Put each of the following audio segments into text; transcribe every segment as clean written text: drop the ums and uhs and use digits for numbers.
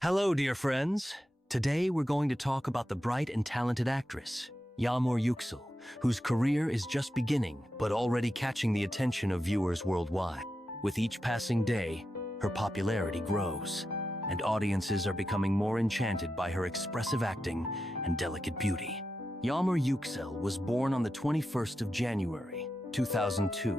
Hello, dear friends. Today we're going to talk about the bright and talented actress, Yagmur Yuksel, whose career is just beginning but already catching the attention of viewers worldwide. With each passing day, her popularity grows, and audiences are becoming more enchanted by her expressive acting and delicate beauty. Yagmur Yuksel was born on the 21st of January, 2002,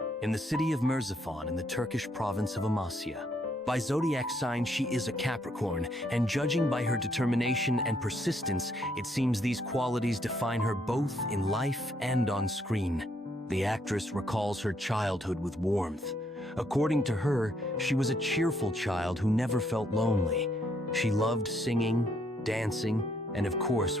in the city of Merzifon'u in the Turkish province of Amasya. By zodiac sign, she is a Capricorn, and judging by her determination and persistence, it seems these qualities define her both in life and on screen. The actress recalls her childhood with warmth. According to her, she was a cheerful child who never felt lonely. She loved singing, dancing, and of course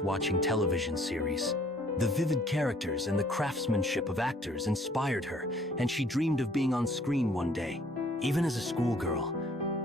watching television series. The vivid characters and the craftsmanship of actors inspired her, and she dreamed of being on screen one day. Even as a schoolgirl,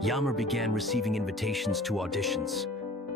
Yagmur began receiving invitations to auditions,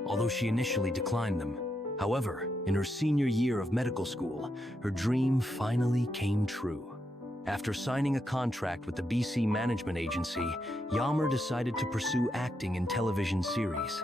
although she initially declined them. However, in her senior year of medical school, her dream finally came true. After signing a contract with the BC Management Agency, Yagmur decided to pursue acting in television series,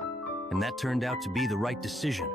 and that turned out to be the right decision.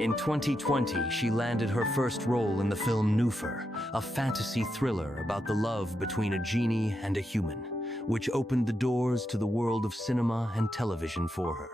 In 2020, she landed her first role in the film Nüfer, a fantasy thriller about the love between a genie and a human, which opened the doors to the world of cinema and television for her.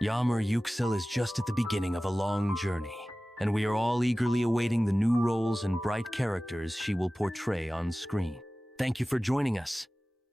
Yagmur Yuksel is just at the beginning of a long journey, and we are all eagerly awaiting the new roles and bright characters she will portray on screen. Thank you for joining us.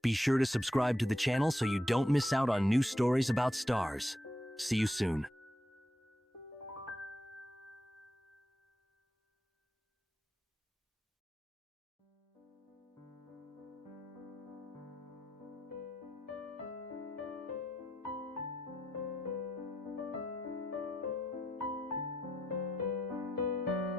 Be sure to subscribe to the channel so you don't miss out on new stories about stars. See you soon.